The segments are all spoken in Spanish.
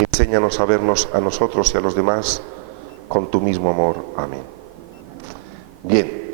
Enséñanos a vernos a nosotros y a los demás con tu mismo amor. Amén. Bien.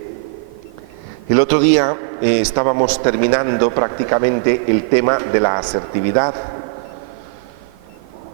El otro día estábamos terminando prácticamente el tema de la asertividad.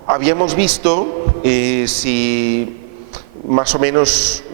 Habíamos visto, si más o menos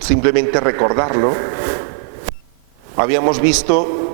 simplemente recordarlo, habíamos visto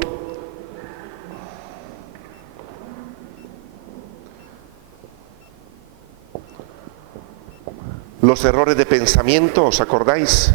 los errores de pensamiento, ¿os acordáis?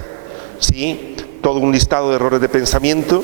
Sí, todo un listado de errores de pensamiento.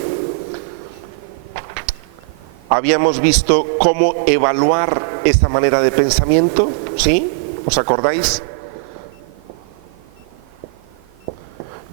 Habíamos visto cómo evaluar esa manera de pensamiento, ¿sí? ¿Os acordáis?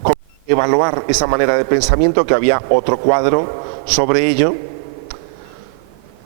Cómo evaluar esa manera de pensamiento, que había otro cuadro sobre ello.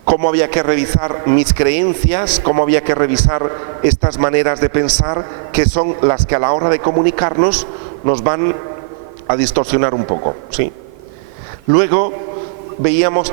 Cómo había que revisar mis creencias, cómo había que revisar estas maneras de pensar, que son las que a la hora de comunicarnos nos van a distorsionar un poco, ¿sí? Luego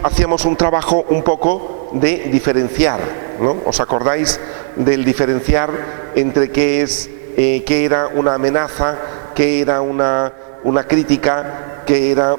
hacíamos un trabajo un poco de diferenciar, ¿no? ¿Os acordáis del diferenciar entre qué era una amenaza, qué era una crítica, qué era...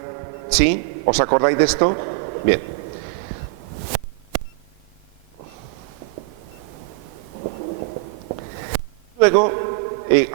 ¿Sí? ¿Os acordáis de esto? Bien. Luego,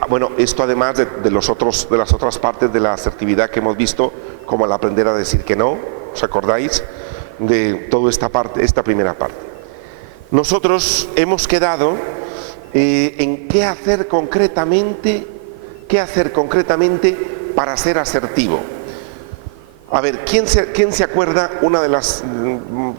bueno, esto además de las otras partes de la asertividad que hemos visto, como el aprender a decir que no, ¿os acordáis de toda esta primera parte? Nosotros hemos quedado en qué hacer concretamente para ser asertivo. A ver, ¿quién se acuerda una de las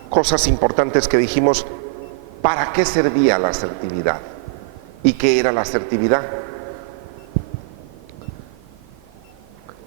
cosas importantes que dijimos? ¿Para qué servía la asertividad? ¿Y qué era la asertividad?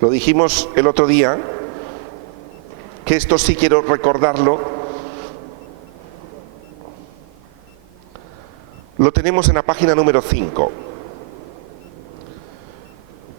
Lo dijimos el otro día, que esto sí quiero recordarlo. Lo tenemos en la página número 5.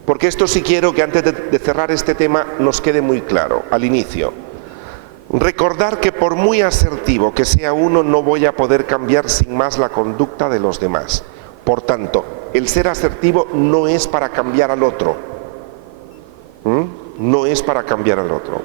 Porque esto sí quiero que antes de cerrar este tema nos quede muy claro, al inicio. Recordar que por muy asertivo que sea uno, no voy a poder cambiar sin más la conducta de los demás. Por tanto, el ser asertivo no es para cambiar al otro. No es para cambiar al otro.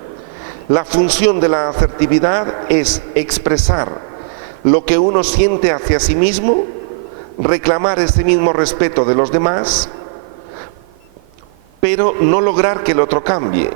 La función de la asertividad es expresar lo que uno siente hacia sí mismo, reclamar ese mismo respeto de los demás, pero no lograr que el otro cambie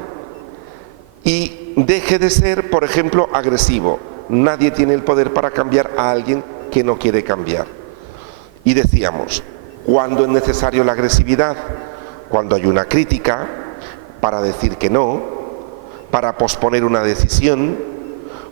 y deje de ser, por ejemplo, agresivo. Nadie tiene el poder para cambiar a alguien que no quiere cambiar. Y decíamos, ¿cuándo es necesario la agresividad? Cuando hay una crítica, para decir que no, para posponer una decisión,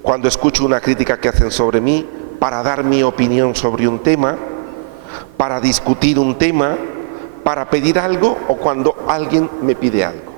cuando escucho una crítica que hacen sobre mí, para dar mi opinión sobre un tema, para discutir un tema, para pedir algo o cuando alguien me pide algo.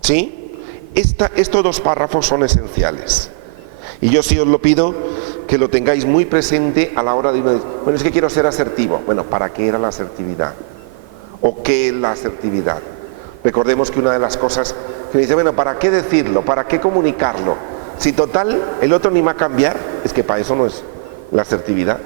¿Sí? Estos dos párrafos son esenciales. Y yo sí os lo pido que lo tengáis muy presente a la hora de bueno, es que quiero ser asertivo. Bueno, ¿para qué era la asertividad? ¿O qué es la asertividad? Recordemos que una de las cosas que dice, bueno, ¿para qué decirlo? ¿Para qué comunicarlo? Si total, el otro ni va a cambiar, es que para eso no es la asertividad.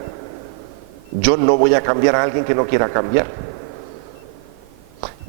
Yo no voy a cambiar a alguien que no quiera cambiar.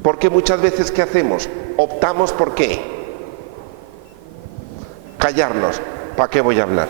Porque muchas veces, ¿qué hacemos? Optamos por ¿qué? Callarnos. ¿Para qué voy a hablar?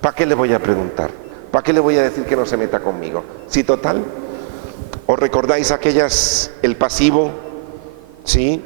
¿Para qué le voy a preguntar? ¿Para qué le voy a decir que no se meta conmigo? Si total, ¿os recordáis el pasivo? ¿Sí?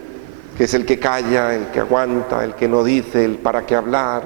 Que es el que calla, el que aguanta, el que no dice, el para qué hablar.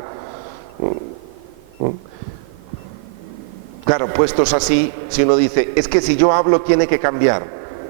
Claro, puestos así, si uno dice, es que si yo hablo tiene que cambiar.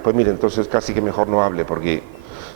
Pues mire, entonces casi que mejor no hable, porque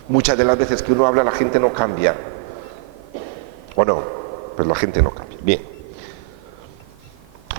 muchas de las veces que uno habla la gente no cambia. ¿O no? Pues la gente no cambia. Bien.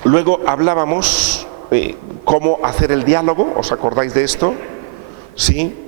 Luego hablábamos cómo hacer el diálogo. ¿Os acordáis de esto? Sí.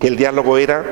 Que el diálogo era,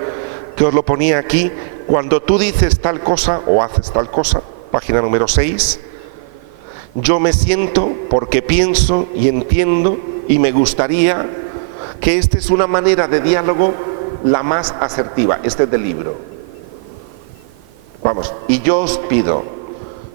que os lo ponía aquí, cuando tú dices tal cosa o haces tal cosa, página número 6, yo me siento porque pienso y entiendo y me gustaría que esta es una manera de diálogo la más asertiva. Este es del libro. Vamos, y yo os pido,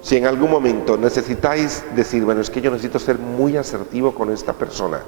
Si en algún momento necesitáis decir, bueno, es que yo necesito ser muy asertivo con esta persona,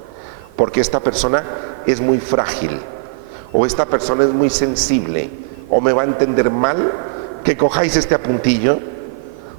porque esta persona es muy frágil, o esta persona es muy sensible, o me va a entender mal, que cojáis este apuntillo,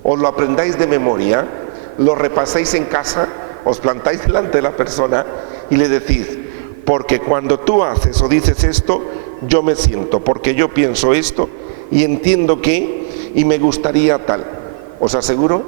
os lo aprendáis de memoria, lo repaséis en casa, os plantáis delante de la persona y le decís, porque cuando tú haces o dices esto, yo me siento, porque yo pienso esto y entiendo que, y me gustaría tal. Os aseguro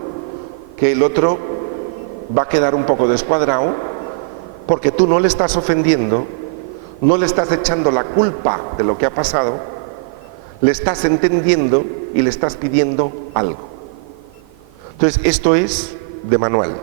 que el otro va a quedar un poco descuadrado, porque tú no le estás ofendiendo, no le estás echando la culpa de lo que ha pasado, le estás entendiendo y le estás pidiendo algo. Entonces, esto es de manual,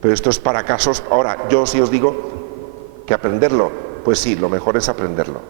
pero esto es para casos. Ahora, yo sí os digo que aprenderlo, pues sí, lo mejor es aprenderlo.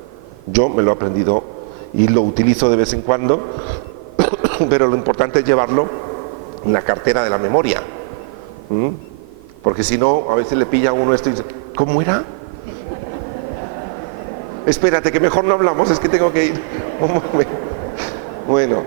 Yo me lo he aprendido y lo utilizo de vez en cuando, pero lo importante es llevarlo en la cartera de la memoria, porque si no, a veces le pilla a uno esto y dice, ¿cómo era? Espérate, que mejor no hablamos, es que tengo que ir. Bueno.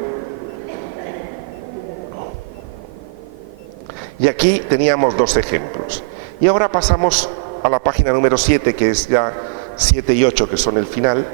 Y aquí teníamos dos ejemplos. Y ahora pasamos a la página número 7, que es ya 7 y 8, que son el final.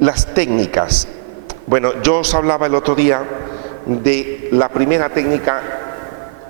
Las técnicas. Bueno, yo os hablaba el otro día de la primera técnica,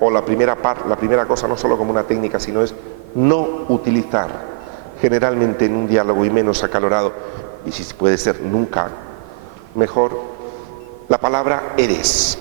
o la primera cosa, no solo como una técnica, sino es no utilizar generalmente en un diálogo, y menos acalorado, y si puede ser nunca, mejor, la palabra eres.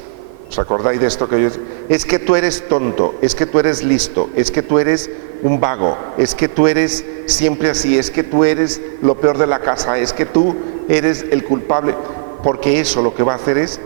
¿Os acordáis de esto que yo decía? Es que tú eres tonto, es que tú eres listo, es que tú eres un vago, es que tú eres siempre así, es que tú eres lo peor de la casa, es que tú eres el culpable, porque eso lo que va a hacer es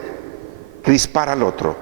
crispar al otro.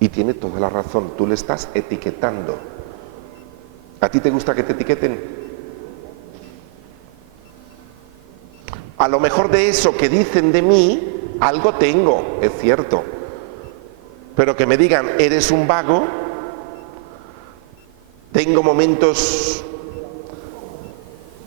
Y tiene toda la razón, tú le estás etiquetando. ¿A ti te gusta que te etiqueten? A lo mejor de eso que dicen de mí, algo tengo, es cierto. Pero que me digan, eres un vago, tengo momentos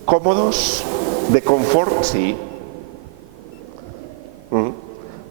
cómodos, de confort, sí.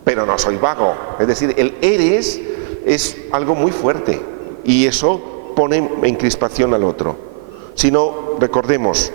Pero no soy vago. Es decir, el eres es algo muy fuerte y eso pone en crispación al otro. Si no, recordemos,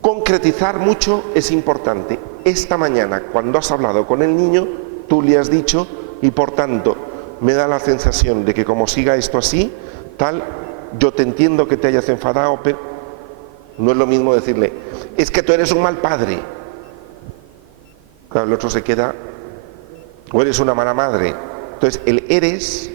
concretizar mucho es importante. Esta mañana, cuando has hablado con el niño, tú le has dicho, y por tanto, me da la sensación de que como siga esto así, tal, yo te entiendo que te hayas enfadado, pero no es lo mismo decirle, es que tú eres un mal padre. Claro, el otro se queda, o eres una mala madre. Entonces, el eres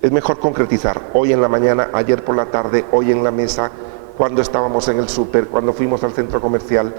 es mejor concretizar. Hoy en la mañana, ayer por la tarde, hoy en la mesa, cuando estábamos en el súper, cuando fuimos al centro comercial.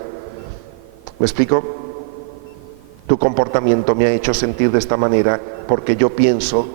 ¿Me explico? Tu comportamiento me ha hecho sentir de esta manera porque yo pienso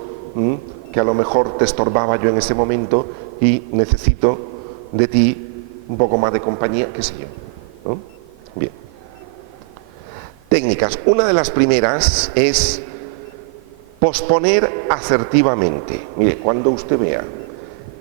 que a lo mejor te estorbaba yo en ese momento y necesito de ti un poco más de compañía, qué sé yo, ¿no? Bien. Técnicas. Una de las primeras es posponer asertivamente. Mire, cuando usted vea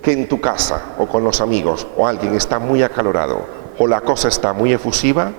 que en tu casa o con los amigos o alguien está muy acalorado o la cosa está muy efusiva,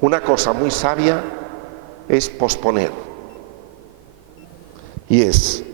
una cosa muy sabia es posponer. Y es,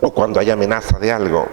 o cuando hay amenaza de algo,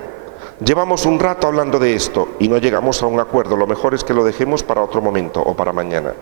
llevamos un rato hablando de esto y no llegamos a un acuerdo, lo mejor es que lo dejemos para otro momento o para mañana.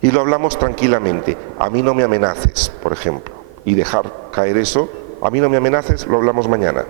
Y lo hablamos tranquilamente. A mí no me amenaces, por ejemplo, y dejar caer eso, a mí no me amenaces, lo hablamos mañana.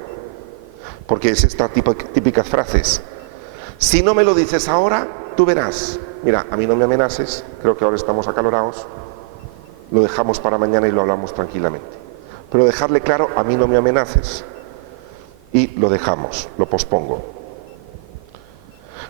Porque es esta típicas frases. Si no me lo dices ahora, tú verás. Mira, a mí no me amenaces, creo que ahora estamos acalorados, lo dejamos para mañana y lo hablamos tranquilamente. Pero dejarle claro, a mí no me amenaces. Y lo dejamos, lo pospongo.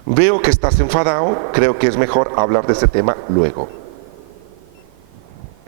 Veo que estás enfadado, creo que es mejor hablar de este tema luego.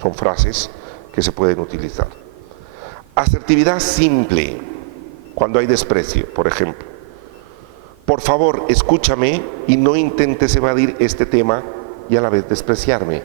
Son frases que se pueden utilizar. Asertividad simple, cuando hay desprecio, por ejemplo. Por favor, escúchame y no intentes evadir este tema y a la vez despreciarme.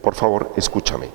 Por favor, escúchame.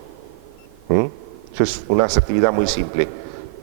Eso es una asertividad muy simple.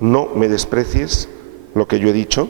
No me desprecies lo que yo he dicho,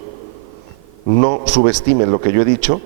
no subestimes lo que yo he dicho,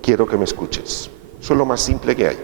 quiero que me escuches. Eso es lo más simple que hay.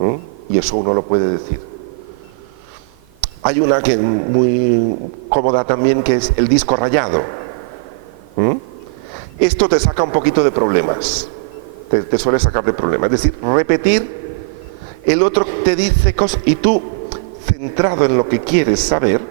¿Mm? Y eso uno lo puede decir. Hay una que es muy cómoda también, que es el disco rayado. ¿Mm? Esto te saca un poquito de problemas, te suele sacar de problemas. Es decir, repetir, el otro te dice cosas y tú, centrado en lo que quieres saber,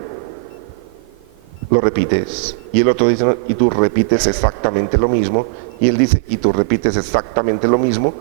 lo repites. Y el otro dice, no, y tú repites exactamente lo mismo. Y él dice, y tú repites exactamente lo mismo.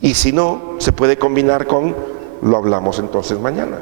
Y si no, se puede combinar con, lo hablamos entonces mañana.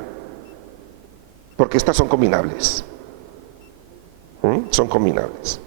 Porque estas son combinables. Son combinables.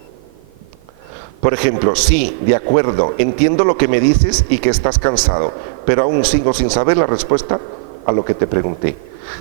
Por ejemplo, sí, de acuerdo, entiendo lo que me dices y que estás cansado, pero aún sigo sin saber la respuesta a lo que te pregunté.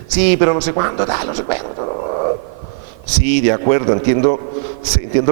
Sí, pero no sé cuándo, no sé cuándo. Sí, de acuerdo, entiendo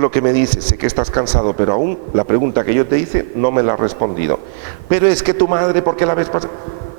lo que me dices, sé que estás cansado, pero aún la pregunta que yo te hice no me la has respondido. Pero es que tu madre, ¿por qué la ves pasar?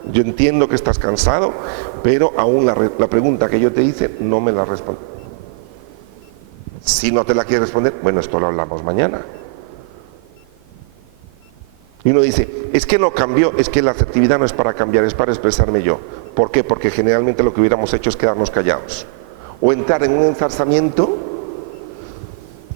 Yo entiendo que estás cansado, pero aún la pregunta que yo te hice no me la has respondido. Si no te la quieres responder, bueno, esto lo hablamos mañana. Y uno dice, es que no cambió, es que la asertividad no es para cambiar, es para expresarme yo. ¿Por qué? Porque generalmente lo que hubiéramos hecho es quedarnos callados. O entrar en un enzarzamiento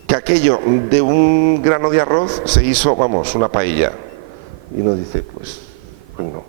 que aquello de un grano de arroz se hizo, vamos, una paella. Y uno dice, pues no.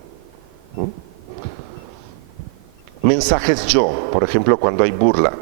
Mensajes yo, por ejemplo, cuando hay burla.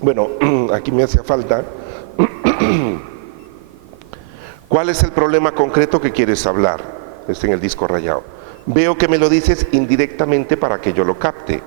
Bueno, aquí me hacía falta. ¿Cuál es el problema concreto que quieres hablar? Está en el disco rayado. Veo que me lo dices indirectamente para que yo lo capte.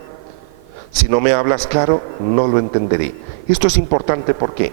Si no me hablas claro, no lo entenderé. Esto es importante porque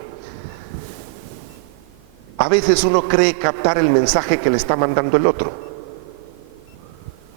a veces uno cree captar el mensaje que le está mandando el otro.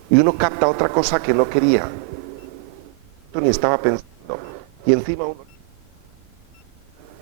Y uno capta otra cosa que no quería. Ni estaba pensando. Y encima uno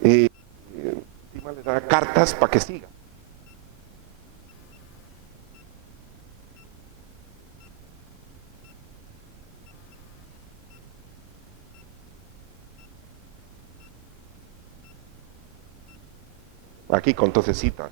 encima le da cartas para que siga. Aquí con tocecitas.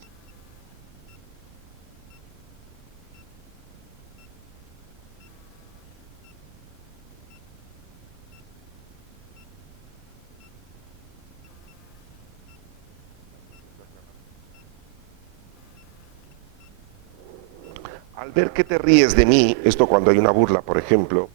Al ver que te ríes de mí, esto cuando hay una burla, por ejemplo,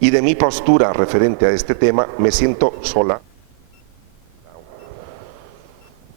y de mi postura referente a este tema, me siento sola.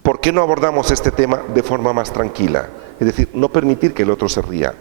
¿Por qué no abordamos este tema de forma más tranquila? Es decir, no permitir que el otro se ría.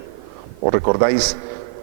¿Os recordáis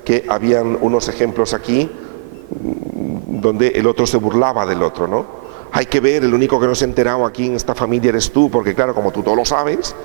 que habían unos ejemplos aquí donde el otro se burlaba del otro, ¿no? Hay que ver, el único que no se ha enterado aquí en esta familia eres tú, porque claro, como tú todo lo sabes,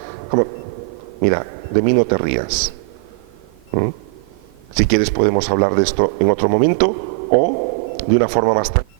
mira, de mí no te rías. Si quieres podemos hablar de esto en otro momento o de una forma más tranquila.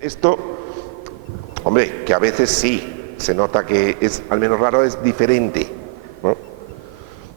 Esto, hombre, que a veces sí, se nota que es, al menos raro, es diferente, ¿no?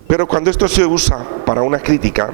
Pero cuando esto se usa para una crítica,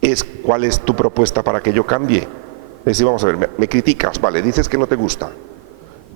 es ¿cuál es tu propuesta para que yo cambie? Es decir, vamos a ver, me criticas, vale, dices que no te gusta.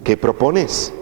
¿Qué propones?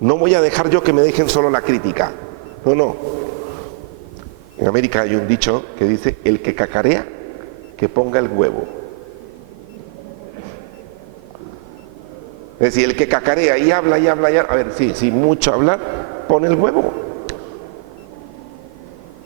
No voy a dejar yo que me dejen solo la crítica. No, no. En América hay un dicho que dice, el que cacarea, que ponga el huevo. Es decir, el que cacarea y habla y habla y habla, a ver, sí, sí, mucho hablar, pone el huevo.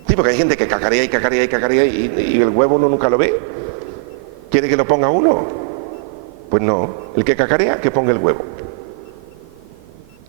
Sí, porque hay gente que cacarea y cacarea y cacarea y el huevo uno nunca lo ve. ¿Quiere que lo ponga uno? Pues no, el que cacarea, que ponga el huevo.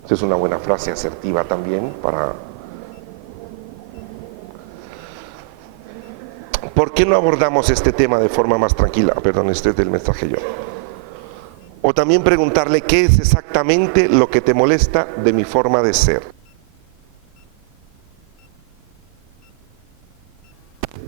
Esa es una buena frase asertiva también para... ¿Por qué no abordamos este tema de forma más tranquila? Perdón, este es del mensaje yo. O también preguntarle qué es exactamente lo que te molesta de mi forma de ser.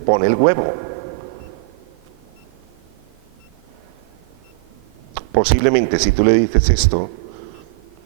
Pone el huevo. Posiblemente si tú le dices esto,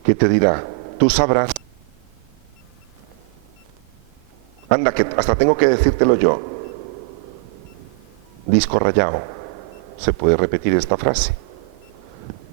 ¿qué te dirá? Tú sabrás. Anda, que hasta tengo que decírtelo yo. Disco rayado. Se puede repetir esta frase.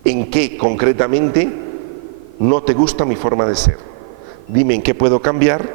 ¿En qué concretamente no te gusta mi forma de ser? Dime en qué puedo cambiar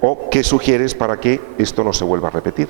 o qué sugieres para que esto no se vuelva a repetir.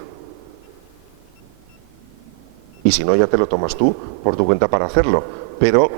Y si no, ya te lo tomas tú por tu cuenta para hacerlo. Pero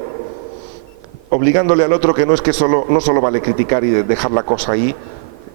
obligándole al otro, que no es que no solo vale criticar y dejar la cosa ahí,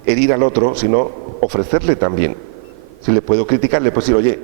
herir al otro, sino ofrecerle también. Si le puedo criticar, le puedo decir, oye,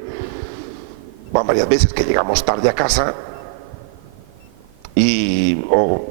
van varias veces que llegamos tarde a casa o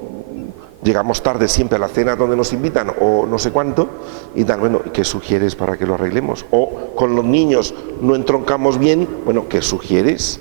llegamos tarde siempre a la cena donde nos invitan o no sé cuánto, y tal, bueno, ¿qué sugieres para que lo arreglemos? O con los niños no entroncamos bien, bueno, ¿qué sugieres?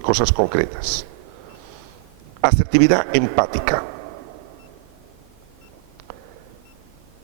Cosas concretas. Asertividad empática.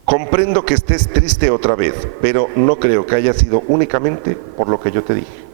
Comprendo que estés triste otra vez, pero no creo que haya sido únicamente por lo que yo te dije.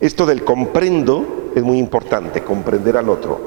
Esto del comprendo es muy importante, comprender al otro.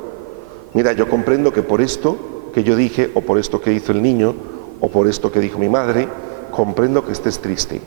Mira, yo comprendo que por esto que yo dije, o por esto que hizo el niño, o por esto que dijo mi madre, comprendo que estés triste.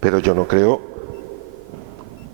Pero yo no creo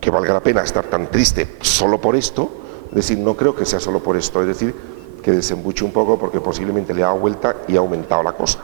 que valga la pena estar tan triste solo por esto. Es decir, no creo que sea solo por esto. Es decir, que desembuche un poco porque posiblemente le ha dado vuelta y ha aumentado la cosa.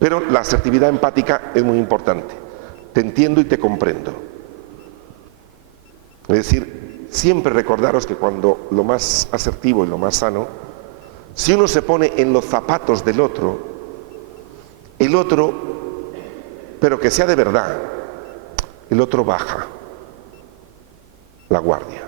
Pero la asertividad empática es muy importante. Te entiendo y te comprendo. Es decir, siempre recordaros que cuando lo más asertivo y lo más sano, si uno se pone en los zapatos del otro, el otro, pero que sea de verdad, el otro baja la guardia.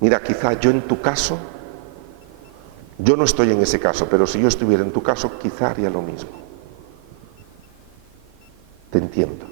Mira, quizá yo en tu caso, yo no estoy en ese caso, pero si yo estuviera en tu caso, quizá haría lo mismo. Te entiendo.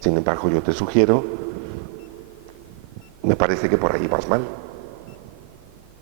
Sin embargo, yo te sugiero, me parece que por ahí vas mal.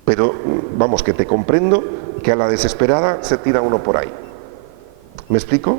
Pero, vamos, que te comprendo que a la desesperada se tira uno por ahí. ¿Me explico?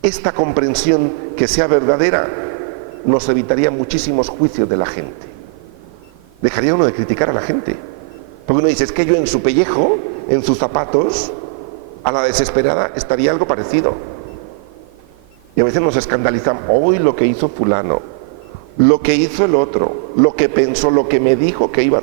Esta comprensión que sea verdadera nos evitaría muchísimos juicios de la gente. Dejaría uno de criticar a la gente. Porque uno dice, es que yo en su pellejo, en sus zapatos, a la desesperada estaría algo parecido. Y a veces nos escandalizamos, hoy lo que hizo fulano, lo que hizo el otro, lo que pensó, lo que me dijo que iba.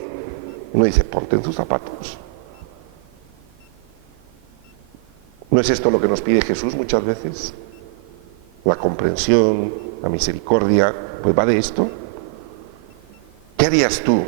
Uno dice, ponte en sus zapatos. ¿No es esto lo que nos pide Jesús muchas veces? La comprensión, la misericordia, pues va de esto. ¿Qué harías tú?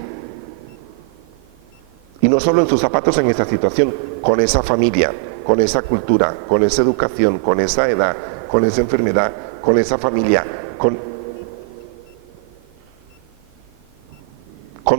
Y no solo en sus zapatos en esa situación, con esa familia, con esa cultura, con esa educación, con esa edad, con esa enfermedad, con esa familia, con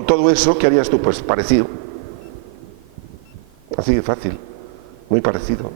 todo eso, ¿qué harías tú? Pues parecido. Así de fácil, muy parecido.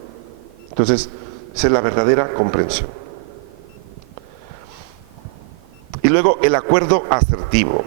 Entonces, esa es la verdadera comprensión. Y luego el acuerdo asertivo.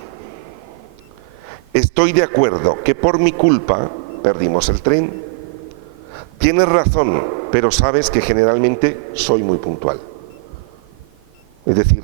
Estoy de acuerdo que por mi culpa perdimos el tren. Tienes razón, pero sabes que generalmente soy muy puntual. Es decir,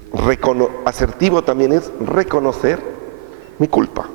asertivo también es reconocer mi culpa,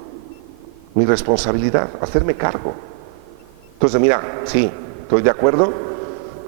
mi responsabilidad, hacerme cargo. Entonces, mira, sí, estoy de acuerdo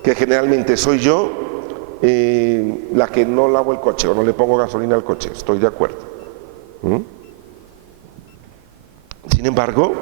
que generalmente soy yo la que no lavo el coche o no le pongo gasolina al coche, estoy de acuerdo. Sin embargo,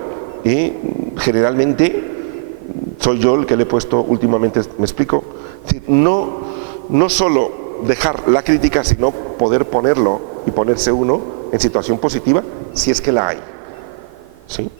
generalmente soy yo el que le he puesto últimamente, ¿me explico? Es decir, no solo dejar la crítica, sino poder ponerlo y ponerse uno en situación positiva, si es que la hay. ¿Sí?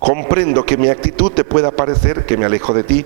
Comprendo que mi actitud te pueda parecer que me alejo de ti,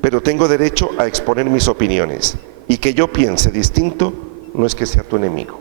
pero tengo derecho a exponer mis opiniones. Y que yo piense distinto no es que sea tu enemigo.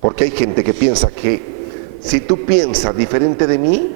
Porque hay gente que piensa que si tú piensas diferente de mí,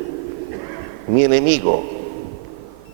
mi enemigo.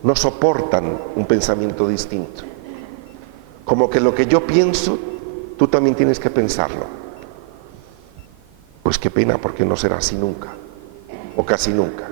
no soportan un pensamiento distinto. Como que lo que yo pienso, tú también tienes que pensarlo. Pues qué pena, porque no será así nunca, o casi nunca.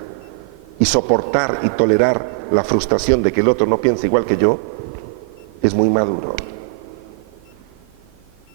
Y soportar y tolerar la frustración de que el otro no piense igual que yo, es muy maduro.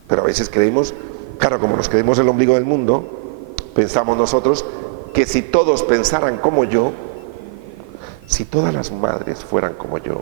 Pero a veces creemos, claro, como nos creemos el ombligo del mundo, pensamos nosotros que si todos pensaran como yo, si todas las madres fueran como yo,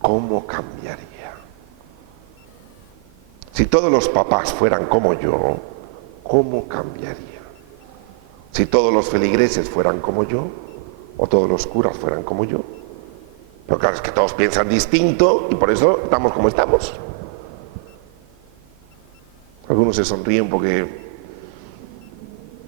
¿cómo cambiaría? Si todos los papás fueran como yo, ¿cómo cambiaría? Si todos los feligreses fueran como yo, o todos los curas fueran como yo. Pero claro, es que todos piensan distinto y por eso estamos como estamos. Algunos se sonríen porque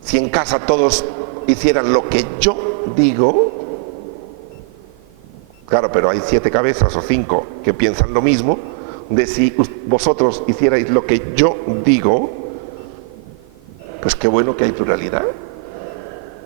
si en casa todos hicieran lo que yo digo, claro, pero hay 7 cabezas o 5 que piensan lo mismo, de si vosotros hicierais lo que yo digo, pues qué bueno que hay pluralidad,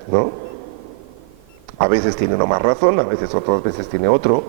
¿no? A veces tiene uno más razón, a veces otras veces tiene otro.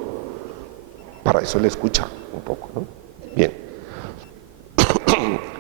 Para eso le escucha un poco, ¿no? Bien.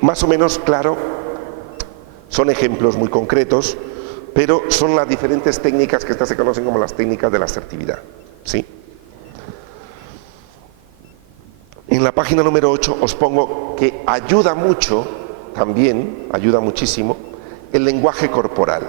Más o menos claro, son ejemplos muy concretos, pero son las diferentes técnicas que estas se conocen como las técnicas de la asertividad, ¿sí? En la página número 8 os pongo que ayuda mucho, también ayuda muchísimo, el lenguaje corporal.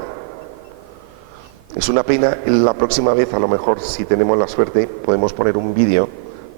Es una pena, la próxima vez a lo mejor, si tenemos la suerte, podemos poner un vídeo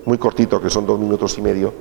muy cortito, que son 2 minutos y medio,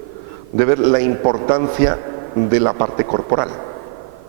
de ver la importancia de la parte corporal,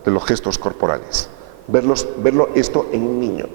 de los gestos corporales. Verlo esto en un niño.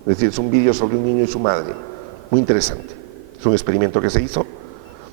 Es decir, es un vídeo sobre un niño y su madre. Muy interesante. Es un experimento que se hizo,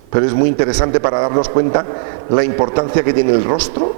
pero es muy interesante para darnos cuenta la importancia que tiene el rostro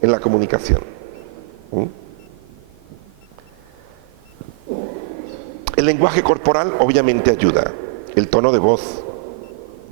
en la comunicación. El lenguaje corporal obviamente ayuda. El tono de voz.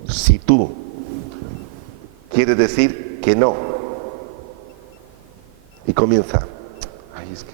Si tú quieres decir que no y comienza, ay, es que,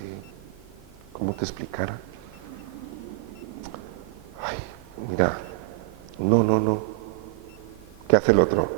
¿cómo te explicara? Ay, mira, no. ¿Qué hace el otro?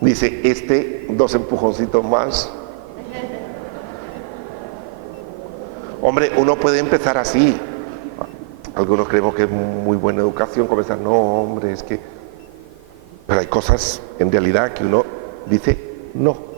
Dice, 2 empujoncitos más. Hombre, uno puede empezar así. Algunos creemos que es muy buena educación comenzar, no, hombre, es que... Pero hay cosas, en realidad, que uno dice no.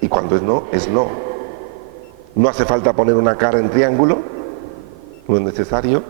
Y cuando es no, es no. No hace falta poner una cara en triángulo, no es necesario,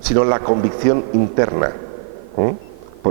sino la convicción interna.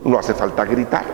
No hace falta gritar.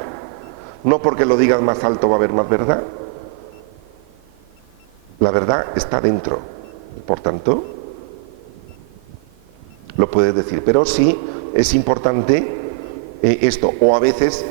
No porque lo digas más alto va a haber más verdad. La verdad está dentro. Por tanto, lo puedes decir. Pero sí es importante esto. O a veces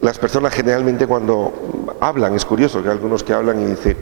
las personas generalmente cuando hablan, es curioso que hay algunos que hablan y dicen,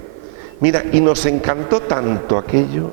mira, y nos encantó tanto aquello.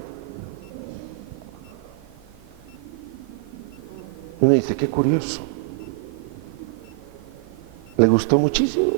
Y uno dice, qué curioso. ¿Le gustó muchísimo?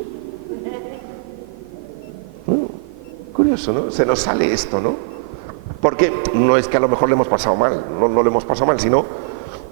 Curioso, ¿no? Se nos sale esto, ¿no? Porque no es que a lo mejor le hemos pasado mal, no le hemos pasado mal, sino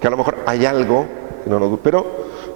que a lo mejor hay algo que no nos... Pero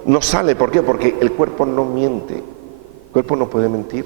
nos sale, ¿por qué? Porque el cuerpo no miente, el cuerpo no puede mentir.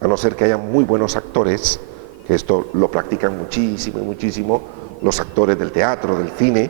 A no ser que haya muy buenos actores, que esto lo practican muchísimo, los actores del teatro, del cine,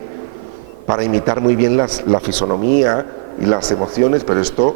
para imitar muy bien la fisonomía y las emociones, pero esto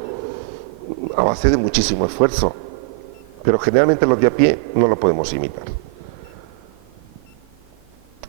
a base de muchísimo esfuerzo. Pero generalmente los de a pie no lo podemos imitar.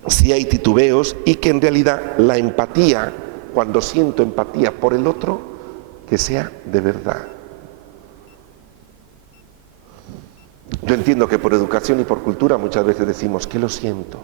Sí hay titubeos y que en realidad la empatía, cuando siento empatía por el otro, que sea de verdad. Yo entiendo que por educación y por cultura muchas veces decimos que lo siento.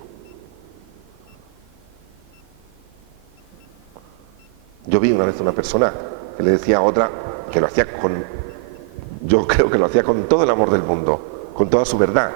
Yo vi una vez una persona que le decía a otra que lo hacía yo creo que lo hacía con todo el amor del mundo, con toda su verdad.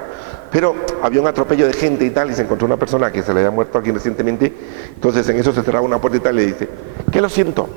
Pero había un atropello de gente y tal, y se encontró una persona que se le había muerto a alguien recientemente, entonces en eso se cerraba una puerta y tal, y le dice, ¿qué lo siento?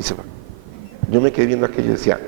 Y se va. Yo me quedé viendo aquello y decía,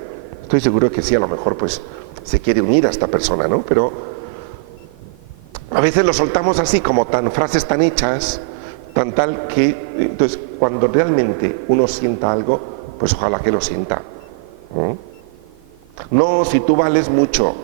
estoy seguro que sí, a lo mejor pues se quiere unir a esta persona, ¿no? Pero A veces lo soltamos así, como tan frases tan hechas, tan tal que, entonces, cuando realmente uno sienta algo, pues ojalá que lo sienta. No, si tú vales mucho.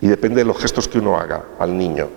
Y depende de los gestos que uno haga al niño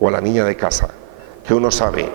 o a la niña de casa, que uno sabe,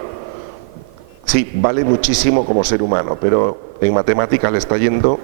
sí, vale muchísimo como ser humano, pero en matemática le está yendo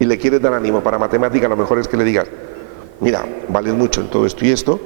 y le quieres dar ánimo para matemática, lo mejor es que le digas, mira, vales mucho en todo esto y esto,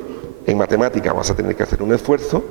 en matemática vas a tener que hacer un esfuerzo,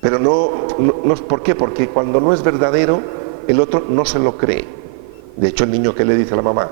pero no, ¿por qué? Porque cuando no es verdadero, el otro no se lo cree. De hecho, el niño, ¿qué le dice a la mamá?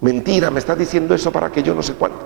Mentira, me estás diciendo eso para que yo no sé cuánto.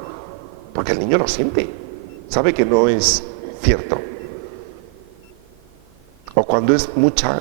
Porque el niño lo siente, sabe que no es cierto. O cuando es mucha,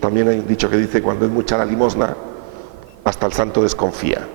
también hay un dicho que dice, cuando es mucha la limosna, hasta el santo desconfía.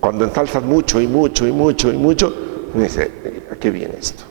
Cuando ensalzas mucho y mucho y mucho y mucho, me dice, ¿a qué viene esto?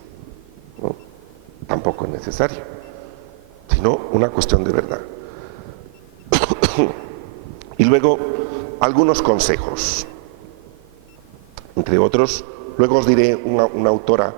Tampoco es necesario, sino una cuestión de verdad. Y luego, algunos consejos. Entre otros, luego os diré una autora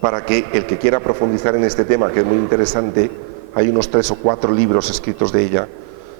para que el que quiera profundizar en este tema, que es muy interesante, hay unos 3 o 4 libros escritos de ella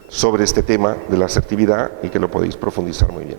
sobre este tema de la asertividad y que lo podéis profundizar muy bien.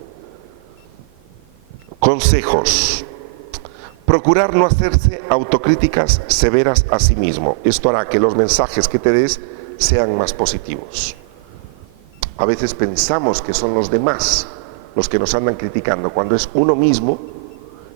Consejos. Procurar no hacerse autocríticas severas a sí mismo. Esto hará que los mensajes que te des sean más positivos. A veces pensamos que son los demás los que nos andan criticando, cuando es uno mismo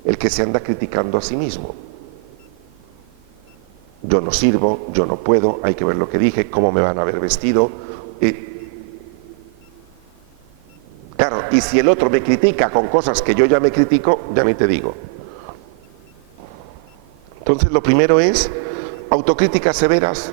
el que se anda criticando a sí mismo. Yo no sirvo, yo no puedo, hay que ver lo que dije, cómo me van a ver vestido. Claro, y si el otro me critica con cosas que yo ya me critico, ya ni te digo. Entonces, lo primero es autocríticas severas,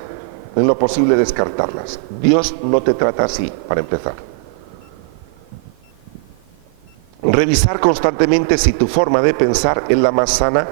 en lo posible descartarlas. Dios no te trata así, para empezar. Revisar constantemente si tu forma de pensar es la más sana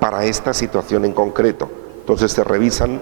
para esta situación en concreto. Entonces se revisan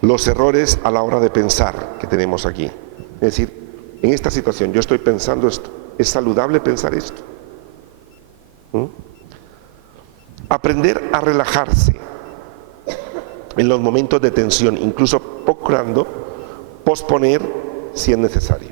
los errores a la hora de pensar que tenemos aquí. Es decir, en esta situación yo estoy pensando esto. ¿Es saludable pensar esto? Aprender a relajarse en los momentos de tensión, incluso procurando posponer si es necesario.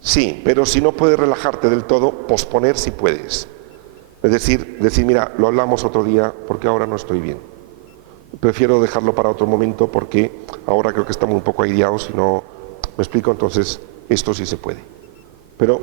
Sí, pero si no puedes relajarte del todo, posponer si puedes. Es decir, mira, lo hablamos otro día porque ahora no estoy bien. Prefiero dejarlo para otro momento porque ahora creo que estamos un poco aireados y no me explico, entonces esto sí se puede. Pero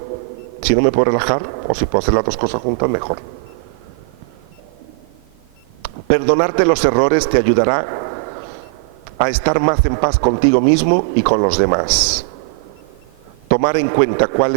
si no me puedo relajar o si puedo hacer las dos cosas juntas, mejor. Perdonarte los errores te ayudará a estar más en paz contigo mismo y con los demás. Tomar en cuenta cuál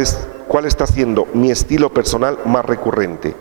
está siendo mi estilo personal más recurrente.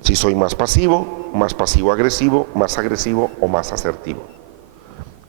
Si soy más pasivo-agresivo, más agresivo o más asertivo.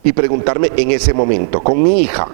Y preguntarme en ese momento, con mi hija,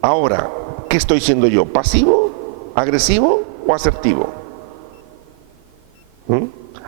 ahora, ¿qué estoy siendo yo? ¿Pasivo, agresivo o asertivo?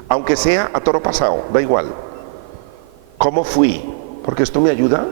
Aunque sea a toro pasado, da igual. ¿Cómo fui? Porque esto me ayuda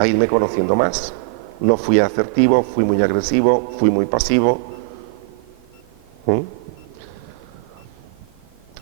a irme conociendo más. No fui asertivo, fui muy agresivo, fui muy pasivo.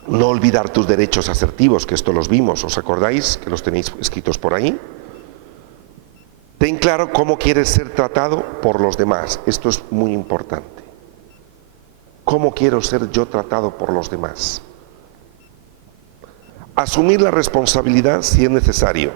No olvidar tus derechos asertivos, que esto los vimos, ¿os acordáis? Que los tenéis escritos por ahí. Ten claro cómo quieres ser tratado por los demás. Esto es muy importante. ¿Cómo quiero ser yo tratado por los demás? Asumir la responsabilidad si es necesario,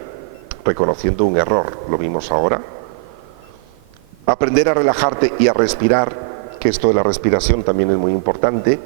reconociendo un error, lo vimos ahora. Aprender a relajarte y a respirar, que esto de la respiración también es muy importante,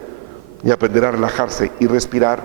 y aprender a relajarse y respirar,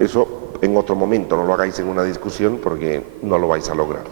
eso en otro momento, no lo hagáis en una discusión porque no lo vais a lograr.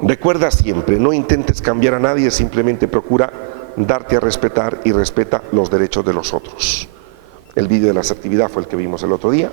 Recuerda siempre, no intentes cambiar a nadie, simplemente procura darte a respetar y respeta los derechos de los otros. El vídeo de la asertividad fue el que vimos el otro día.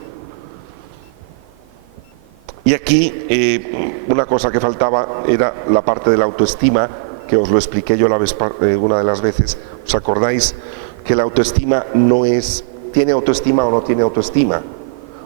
Y aquí una cosa que faltaba era la parte de la autoestima, que os lo expliqué yo una de las veces. ¿Os acordáis que la autoestima no es, tiene autoestima o no tiene autoestima?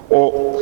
O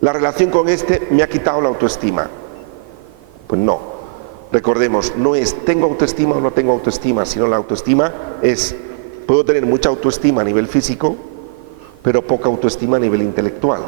la relación con este me ha quitado la autoestima. Pues no. Recordemos, no es tengo autoestima o no tengo autoestima, sino la autoestima es, puedo tener mucha autoestima a nivel físico, pero poca autoestima a nivel intelectual.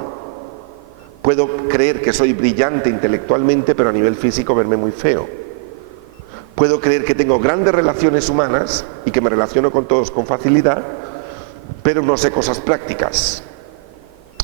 Puedo creer que soy brillante intelectualmente, pero a nivel físico verme muy feo. Puedo creer que tengo grandes relaciones humanas y que me relaciono con todos con facilidad, pero no sé cosas prácticas.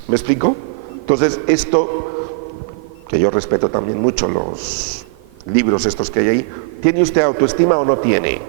¿Me explico? Entonces, esto, que yo respeto también mucho los libros estos que hay ahí, ¿tiene usted autoestima o no tiene?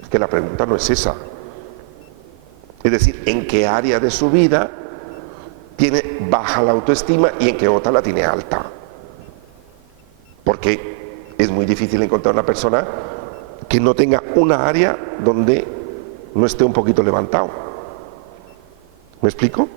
Es que la pregunta no es esa. Es decir, ¿en qué área de su vida tiene baja la autoestima y en qué otra la tiene alta? Porque es muy difícil encontrar una persona que no tenga una área donde no esté un poquito levantado. ¿Me explico?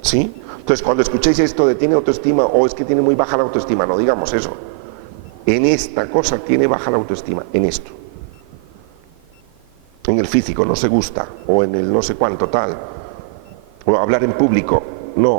¿Sí? Entonces, cuando escuchéis esto de tiene autoestima o es que tiene muy baja la autoestima, no digamos eso. En esta cosa tiene baja la autoestima, en esto. En el físico no se gusta, o en el no sé cuánto tal, o hablar en público, no.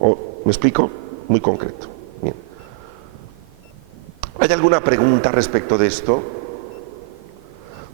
O, ¿me explico? Muy concreto. Bien. ¿Hay alguna pregunta respecto de esto?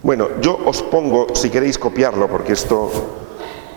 Bueno, yo os pongo, si queréis copiarlo, porque esto,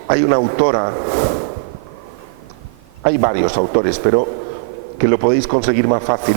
hay una autora, hay varios autores, pero que lo podéis conseguir más fácil.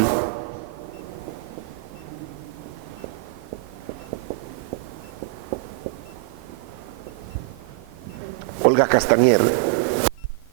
Olga Castañer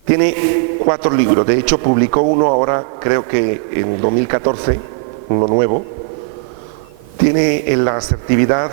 tiene 4 libros, de hecho publicó uno ahora, creo que en 2014, uno nuevo. Tiene en la asertividad,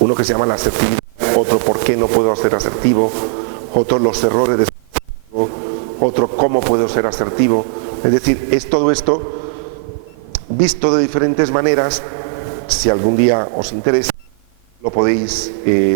uno que se llama la asertividad, otro por qué no puedo ser asertivo, otro los errores de ser asertivo, otro cómo puedo ser asertivo. Es decir, es todo esto visto de diferentes maneras. Si algún día os interesa, lo podéis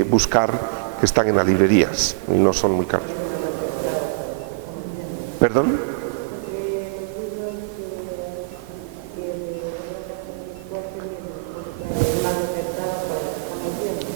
buscar, que están en las librerías y no son muy caros. ¿Perdón?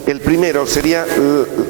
El primero sería,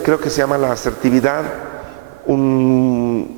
creo que se llama la asertividad, un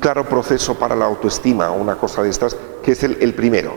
claro proceso para la autoestima, una cosa de estas, que es el primero.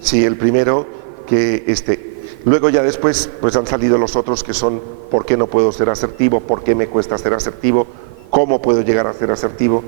Sí, el primero que luego ya después pues han salido los otros que son ¿por qué no puedo ser asertivo? ¿Por qué me cuesta ser asertivo? ¿Cómo puedo llegar a ser asertivo?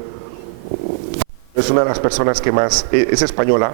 Es una de las personas que más, es española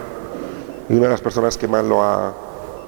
y una de las personas que más lo ha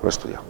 estudiado.